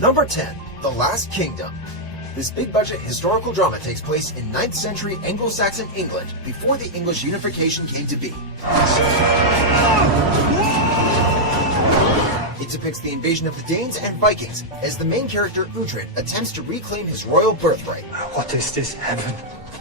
Number 10. The Last Kingdom. This big-budget historical drama takes place in 9th century Anglo-Saxon England before the English unification came to be. It depicts the invasion of the Danes and Vikings as the main character Uhtred attempts to reclaim his royal birthright. What is this heaven?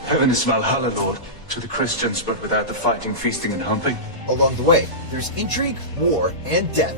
Heaven is Valhalla, Lord, to the Christians, but without the fighting, feasting, and humping. Along the way, there's intrigue, war, and death.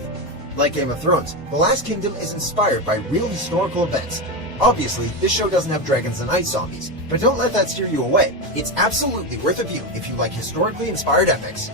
Like Game of Thrones, The Last Kingdom is inspired by real historical events. Obviously, this show doesn't have dragons and ice zombies, but don't let that steer you away. It's absolutely worth a view if you like historically inspired epics.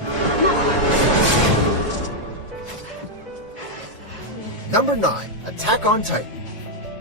Number 9. Attack on Titan.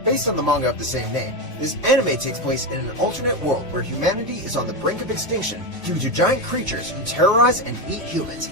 Based on the manga of the same name, this anime takes place in an alternate world where humanity is on the brink of extinction due to giant creatures who terrorize and eat humans.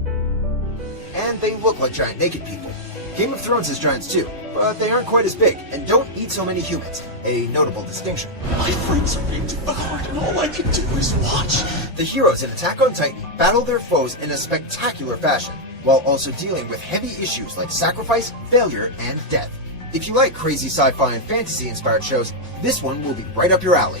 And they look like giant naked people. Game of Thrones has giants too, but they aren't quite as big and don't eat so many humans, a notable distinction. My friends are being devoured and all I can do is watch. The heroes in Attack on Titan battle their foes in a spectacular fashion, while also dealing with heavy issues like sacrifice, failure, and death. If you like crazy sci-fi and fantasy-inspired shows, this one will be right up your alley.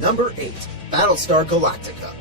Number 8. Battlestar Galactica.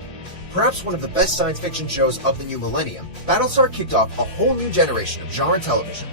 Perhaps one of the best science fiction shows of the new millennium, Battlestar kicked off a whole new generation of genre television.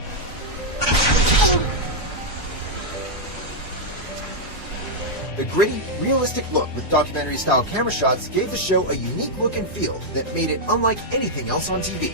The gritty, realistic look with documentary-style camera shots gave the show a unique look and feel that made it unlike anything else on TV.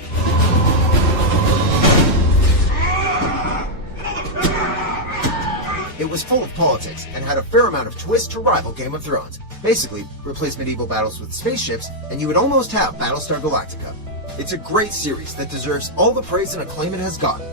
It was full of politics and had a fair amount of twists to rival Game of Thrones. Basically, replace medieval battles with spaceships, and you would almost have Battlestar Galactica. It's a great series that deserves all the praise and acclaim it has gotten.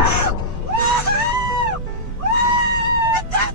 That's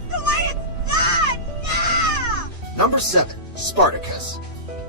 the way it's done! Yeah! Number 7. Spartacus.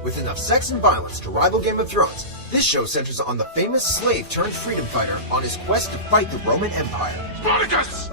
With enough sex and violence to rival Game of Thrones, this show centers on the famous slave-turned-freedom fighter on his quest to fight the Roman Empire. Spartacus!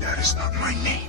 That is not my name.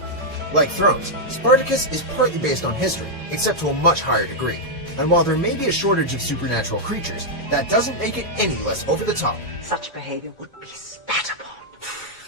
Like Thrones, Spartacus is partly based on history, except to a much higher degree. And while there may be a shortage of supernatural creatures, that doesn't make it any less over the top. Such behavior would be spat upon.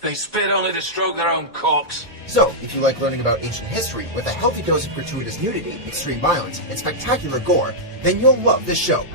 They spit on it to stroke their own cocks. So, if you like learning about ancient history with a healthy dose of gratuitous nudity, extreme violence, and spectacular gore, then you'll love this show.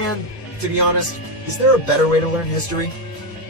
And, to be honest, is there a better way to learn history?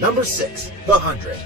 Number 6. The 100.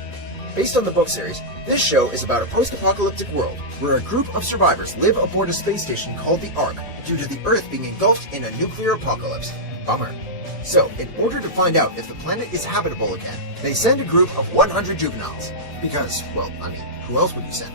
Based on the book series, this show is about a post-apocalyptic world where a group of survivors live aboard a space station called the Ark due to the Earth being engulfed in a nuclear apocalypse. Bummer. So, in order to find out if the planet is habitable again, they send a group of 100 juveniles. Because, well, I mean, who else would you send?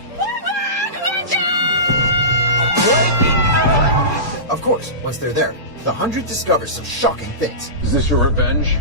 Of course, once they're there, the 100 discovers some shocking things. Is this your revenge?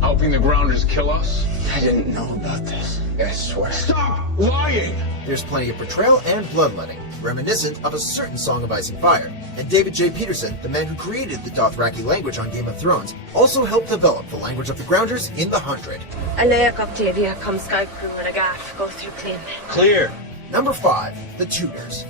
Helping the grounders kill us? I didn't know about this. I swear. Stop lying! There's plenty of betrayal and bloodletting, reminiscent of a certain Song of Ice and Fire. And David J. Peterson, the man who created the Dothraki language on Game of Thrones, also helped develop the language of the Grounders in the 100. Alec Octavia come Skype crew and a gaff go through clean. Clear. Number 5. The Tudors.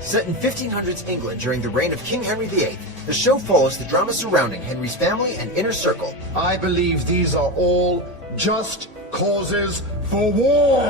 Set in 1500s England during the reign of King Henry VIII, the show follows the drama surrounding Henry's family and inner circle. I believe these are all just causes for war.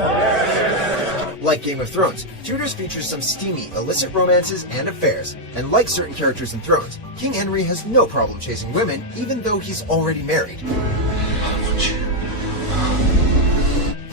Like Game of Thrones, Tudors features some steamy, illicit romances and affairs. And like certain characters in Thrones, King Henry has no problem chasing women, even though he's already married.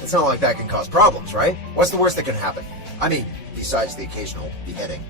It's not like that can cause problems, right? What's the worst that can happen? I mean, besides the occasional beheading.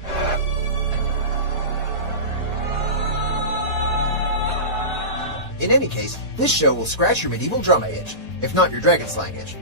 In any case, this show will scratch your medieval drama itch, if not your dragon slang itch.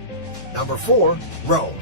Number 4. Rome.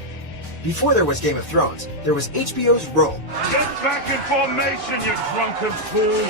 Before there was Game of Thrones, there was HBO's Rome. Get back in formation, you drunken fool!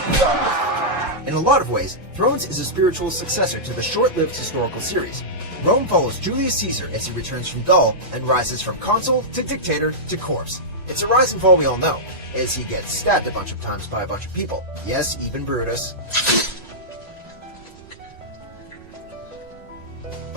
In a lot of ways, Thrones is a spiritual successor to the short-lived historical series. Rome follows Julius Caesar as he returns from Gaul and rises from consul to dictator to corpse. It's a rise and fall we all know, as he gets stabbed a bunch of times by a bunch of people. Yes, even Brutus.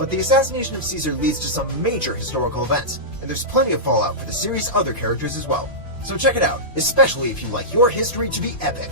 But the assassination of Caesar leads to some major historical events, and there's plenty of fallout for the series' other characters as well. So check it out, especially if you like your history to be epic.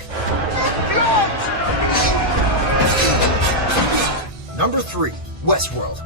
Number 3, Westworld.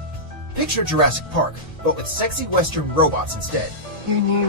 Picture Jurassic Park, but with sexy Western robots instead. You're new.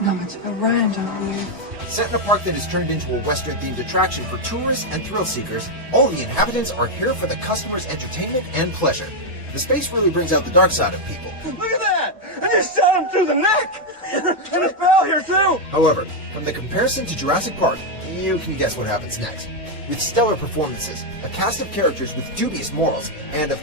Not much of a brand, aren't you? Set in a park that has turned into a Western-themed attraction for tourists and thrill-seekers, all the inhabitants are here for the customers' entertainment and pleasure. The space really brings out the dark side of people. Look at that! I just shot him through the neck! And his bell here, too! However, from the comparison to Jurassic Park, you can guess what happens next. With stellar performances, a cast of characters with dubious morals, and of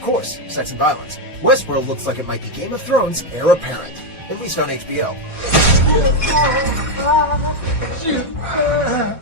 course, sex and violence, Westworld looks like it might be Game of Thrones heir apparent, at least on HBO.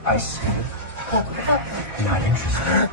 I said, not interested.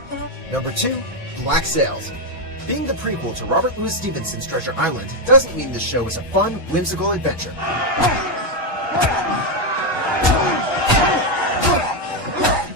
Number 2, Black Sails. Being the prequel to Robert Louis Stevenson's Treasure Island doesn't mean this show is a fun, whimsical adventure.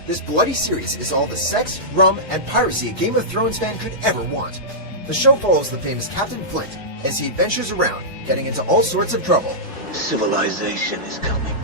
This bloody series is all the sex, rum, and piracy a Game of Thrones fan could ever want. The show follows the famous Captain Flint as he adventures around, getting into all sorts of trouble. Civilization is coming,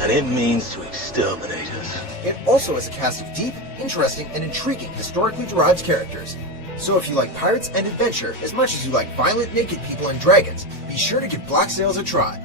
and it means to exterminate us. It also has a cast of deep, interesting, and intriguing historically derived characters. So if you like pirates and adventure as much as you like violent naked people and dragons, be sure to give Black Sails a try.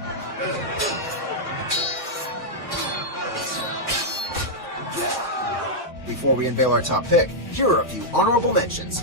Before we unveil our top pick, here are a few honorable mentions.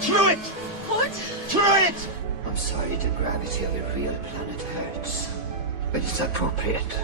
Try it! What? Try it! I'm sorry the gravity of the real planet hurts, but it's appropriate.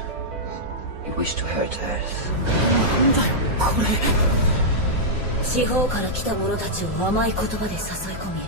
You wish to hurt Earth. 地方から来た者たちを甘い言葉で誘い込み、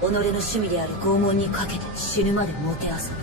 己の趣味である拷問にかけて死ぬまでもてあそぶ。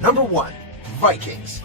Number 1, Vikings.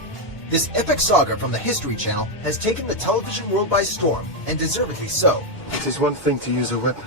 This epic saga from the History Channel has taken the television world by storm, and deservedly so. It is one thing to use a weapon.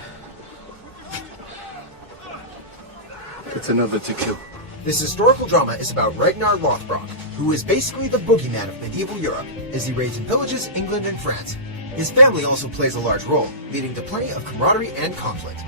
It's another to kill. This historical drama is about Ragnar Lothbrok, who is basically the boogeyman of medieval Europe, as he raids and pillages England and France. His family also plays a large role, leading to plenty of camaraderie and conflict.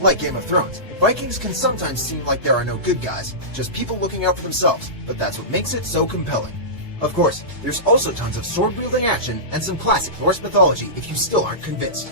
Like Game of Thrones, Vikings can sometimes seem like there are no good guys, just people looking out for themselves, but that's what makes it so compelling. Of course, there's also tons of sword-wielding action and some classic Norse mythology if you still aren't convinced.